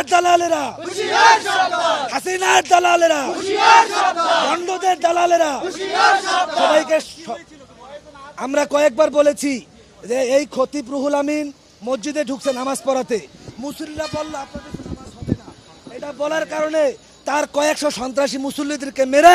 হাসিনার দালালেরা, হাসিনার দালালেরা, বন্ধদের দালালেরা, সবাইকে আমরা কয়েকবার বলেছি যে এই খতিব রুহুল আমিন মসজিদে ঢুকছে নামাজ পড়াতে, মুসল্লিরা বলল আপনাদের নামাজ হবে না। এটা বলার কারণে তার কয়েকশো সন্ত্রাসী মুসল্লিদেরকে মেরে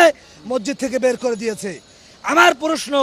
মসজিদ থেকে বের করে দিয়েছে। আমার প্রশ্ন,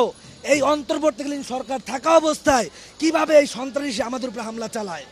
এই অন্তর্বর্তীকালীন সরকার থাকা অবস্থায় কিভাবে এই সন্ত্রাসী আমাদের উপরে হামলা চালায়?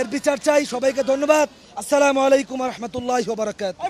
এর বিচার চাই। সবাইকে ধন্যবাদ। আসসালামু আলাইকুম ওয়া রাহমাতুল্লাহি ওয়া বারাকাতুহু।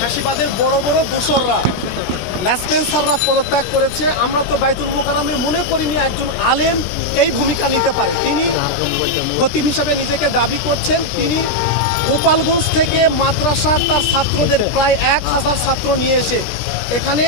ফ্যাসিবাদের বড় বড় দোসররা, লেসপেন্সাররা পদত্যাগ করেছে। আমরা তো বাইতুল মোকাররমে মনে করিনি একজন আলেম এই ভূমিকা নিতে পারে। তিনি খতিব হিসেবে নিজেকে দাবি করছেন। তিনি গোপালগঞ্জ থেকে মাদ্রাসার তার ছাত্রদের প্রায় 1000 ছাত্র নিয়ে এসে এখানে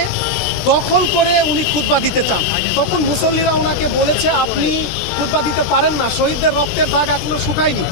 দখল করে উনি খুতবা দিতে চান। তখন মুসল্লিরা ওনাকে বলেছে আপনি খুতবা দিতে পারেন না, শহীদদের রক্তের দাগ এখনো শুকায়নি,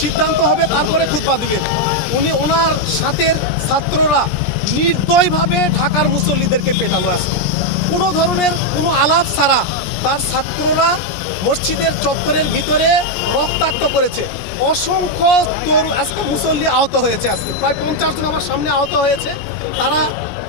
সিদ্ধান্ত হবে তারপরে খুতবা দিবেন। উনি ওনার সাথে ছাত্ররা নির্দয়ভাবে ঢাকার মুসল্লিদেরকে পেটালো। আছে কোনো ধরনের কোনো আলাপ ছাড়া তার ছাত্ররা মসজিদের চত্বরের ভিতরে রক্তাক্ত করেছে। অসংখ্য আজকে মুসল্লি আহত হয়েছে। আজকে প্রায় 50 জন আমার সামনে আহত হয়েছে। তারা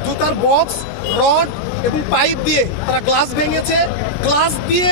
জুতার বক্স, রড এবং পাইপ দিয়ে তারা গ্লাস ভেঙেছে, গ্লাস দিয়ে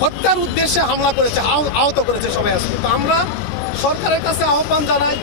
হত্যার উদ্দেশ্যে হামলা করেছে, আহত করেছে সবাই। আজকে তো আমরা সরকারের কাছে আহ্বান জানাই,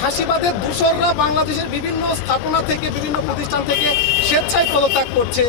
ফ্যাসিবাদের দূষররা বাংলাদেশের বিভিন্ন স্থাপনা থেকে, বিভিন্ন প্রতিষ্ঠান থেকে স্বেচ্ছায় পদত্যাগ করছে।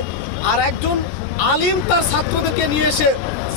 আর একজন আলিম তার ছাত্রদেরকে নিয়ে এসে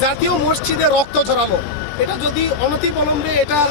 জাতীয় মসজিদে রক্ত ঝরালো। এটা যদি অনতিবিলম্বে এটার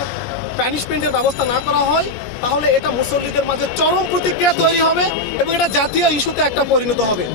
প্যানিশমেন্টের ব্যবস্থা না করা হয়, তাহলে এটা মুসল্লিদের মাঝে চরম প্রতিক্রিয়া তৈরি হবে এবং এটা জাতীয় ইস্যুতে একটা পরিণত হবে।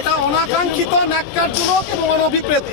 এটা অনাকাঙ্ক্ষিত, ন্যাক্কারজনক এবং অনভিপ্রেত।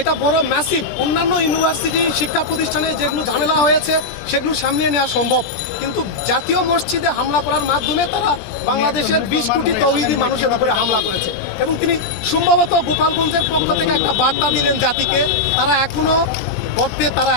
এটা বড় ম্যাসিভ। অন্যান্য ইউনিভার্সিটি, শিক্ষা প্রতিষ্ঠানে যেগুলো ঝামেলা হয়েছে সেগুলো সামনে নেওয়া সম্ভব, কিন্তু জাতীয় মসজিদে হামলা করার মাধ্যমে তারা বাংলাদেশের 20 কোটি তৌহিদি মানুষের উপরে হামলা করেছে। এবং তিনি সম্ভবত গোপালগঞ্জের পক্ষ থেকে একটা বার্তা দিলেন জাতিকে, তারা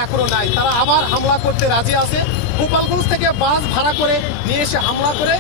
এখনো নাই, তারা আবার হামলা করতে রাজি আছে। গোপালগঞ্জ থেকে বাস ভাড়া করে নিয়ে এসে হামলা করে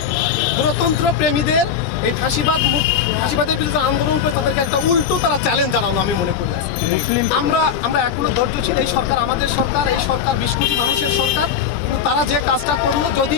গণতন্ত্র প্রেমীদের এই ফাঁসিবাদের বিরুদ্ধে আন্দোলন করে তাদেরকে একটা উল্টো তারা চ্যালেঞ্জ জানানো আমি মনে করি। আমরা এখনো ধৈর্যশীল। এই সরকার আমাদের সরকার, এই সরকার 20 কোটি মানুষের সরকার। কিন্তু তারা যে কাজটা করলো যদি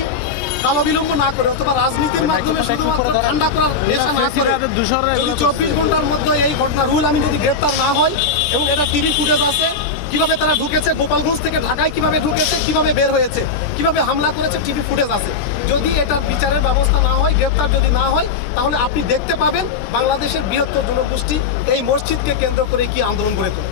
কালো বিলম্ব না করে অথবা রাজনীতির মাধ্যমে শুধুমাত্র ঠান্ডা করার নেশা না করে, 24 ঘন্টার মধ্যে এই ঘটনা রুল আমি যদি গ্রেপ্তার না হয়, এবং এটা টিভি ফুটেজ আছে কিভাবে তারা ঢুকেছে, গোপালগঞ্জ থেকে ঢাকায় কিভাবে ঢুকেছে, কিভাবে বের হয়েছে, কিভাবে হামলা করেছে, টিভি ফুটেজ আছে। যদি এটা বিচারের ব্যবস্থা না হয়, গ্রেপ্তার যদি না হয়, তাহলে আপনি দেখতে পাবেন বাংলাদেশের বৃহত্তর জনগোষ্ঠী এই মসজিদকে কেন্দ্র করে কি আন্দোলন গড়ে তোলে।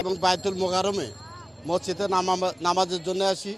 এবং বাইতুল মোকাররমে মসজিদে নামাজের জন্য আসি,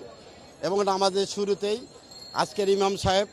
এবং নামাজের শুরুতেই আজকের ইমাম সাহেব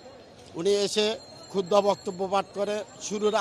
উনি এসে খুতবা বক্তব্য পাঠ করে শুরুর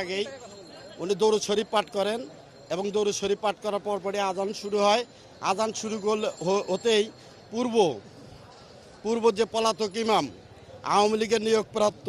আগেই উনি দরুদ শরীফ পাঠ করেন, এবং দরুদ শরীফ পাঠ করার পরপরই আজান শুরু হয়। আজান শুরু হতেই পূর্ব যে পলাতক ইমাম, আওয়ামী লীগের নিয়োগপ্রাপ্ত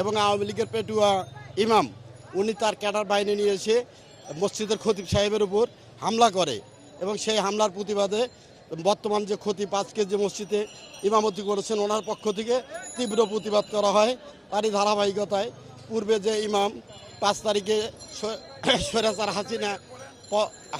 এবং আওয়ামী লীগের পেটুয়া ইমাম, উনি তার ক্যাডার বাহিনী নিয়ে এসে মসজিদের খতিব সাহেবের উপর হামলা করে। এবং সেই হামলার প্রতিবাদে বর্তমান যে খতিব আজকে যে মসজিদে ইমামতি করেছেন, ওনার পক্ষ থেকে তীব্র প্রতিবাদ করা হয়। তারই ধারাবাহিকতায় পূর্বে যে ইমাম 5 তারিখে স্বৈরাচার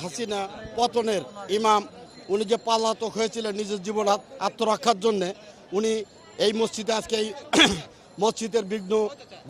হাসিনা পতনের ইমাম, উনি যে পলাতক হয়েছিলেন নিজের জীবন আত্মরক্ষার জন্যে, উনি এই মসজিদে আজকে এই মসজিদের বিঘ্ন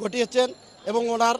ঘটিয়েছেন, এবং ওনার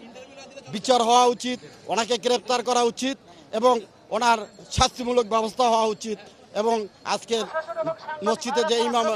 বিচার হওয়া উচিত, ওনাকে গ্রেপ্তার করা উচিত, এবং ওনার শাস্তিমূলক ব্যবস্থা হওয়া উচিত। এবং আজকের মসজিদে যে ইমাম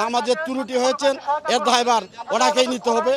নামাজের ত্রুটি হয়েছেন, এর দায়ভার ওনাকেই নিতে হবে।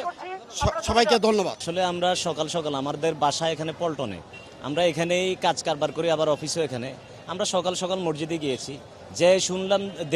সবাইকে ধন্যবাদ। আসলে আমরা সকাল সকাল আমাদের বাসা এখানে পল্টনে, আমরা এখানেই কাজ কারবার করি, আবার অফিসও এখানে। আমরা সকাল সকাল মসজিদে গিয়েছি, যে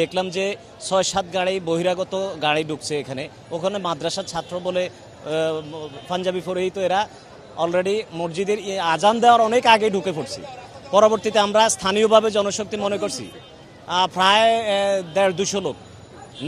দেখলাম যে 6-7 গাড়ি বহিরাগত গাড়ি ঢুকছে এখানে। ওখানে মাদ্রাসার ছাত্র বলে পাঞ্জাবি পরেই তো এরা অলরেডি মসজিদের আজান দেওয়ার অনেক আগে ঢুকে পড়ছে। পরবর্তীতে আমরা স্থানীয়ভাবে জনশক্তি মনে করছি প্রায় 150-200 লোক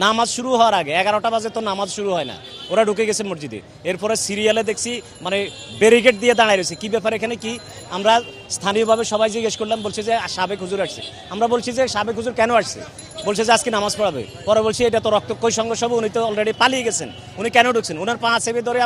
নামাজ শুরু হওয়ার আগে, 11টা বাজে তো নামাজ শুরু হয় না, ওরা ঢুকে গেছে মসজিদে। এরপরে সিরিয়ালে দেখছি মানে ব্যারিকেড দিয়ে দাঁড়ায় রয়েছে। কী ব্যাপার এখানে কি? আমরা স্থানীয়ভাবে সবাই জিজ্ঞেস করলাম, বলছে যে সাবেক হুজুর আসছে। আমরা বলছি যে সাবেক হুজুর কেন আসছে? বলছে যে আজকে নামাজ পড়াবে। পরে বলছি এটা তো রক্তক্ষয়ী সংঘর্ষ হবে, উনি তো অলরেডি পালিয়ে গেছেন, উনি কেন ঢুকছেন? ওনার পা চেপে ধরে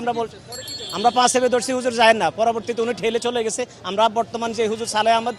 আমরা 5 সেবে ধরছি হুজুর যায় না, পরবর্তীতে উনি ঠেলে চলে গেছে। আমরা বর্তমান যে হুজুর সালেহ আহমদ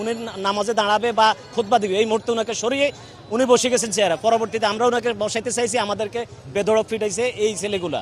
উনি নামাজে দাঁড়াবে বা খুতবা দিবে, এই মুহূর্তে ওনাকে সরিয়ে উনি বসে গেছেন চেয়ারে। পরবর্তীতে আমরা ওনাকে বসাইতে চাইছি, আমাদেরকে বেধড়ক ফিটাইছে এই ছেলেগুলা।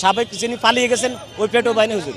সাবেক যিনি পালিয়ে গেছেন ওই পেটো বাইনি হুজুর,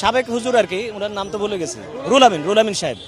সাবেক হুজুর আর কি, ওনার নাম তো বলে গেছে, রুল আমিন সাহেব।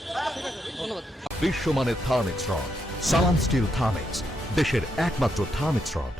বিশ্বমানের থার্মিক্স রড, সালাম স্টিল থার্মিক্স, দেশের একমাত্র থার্মিক্স রড।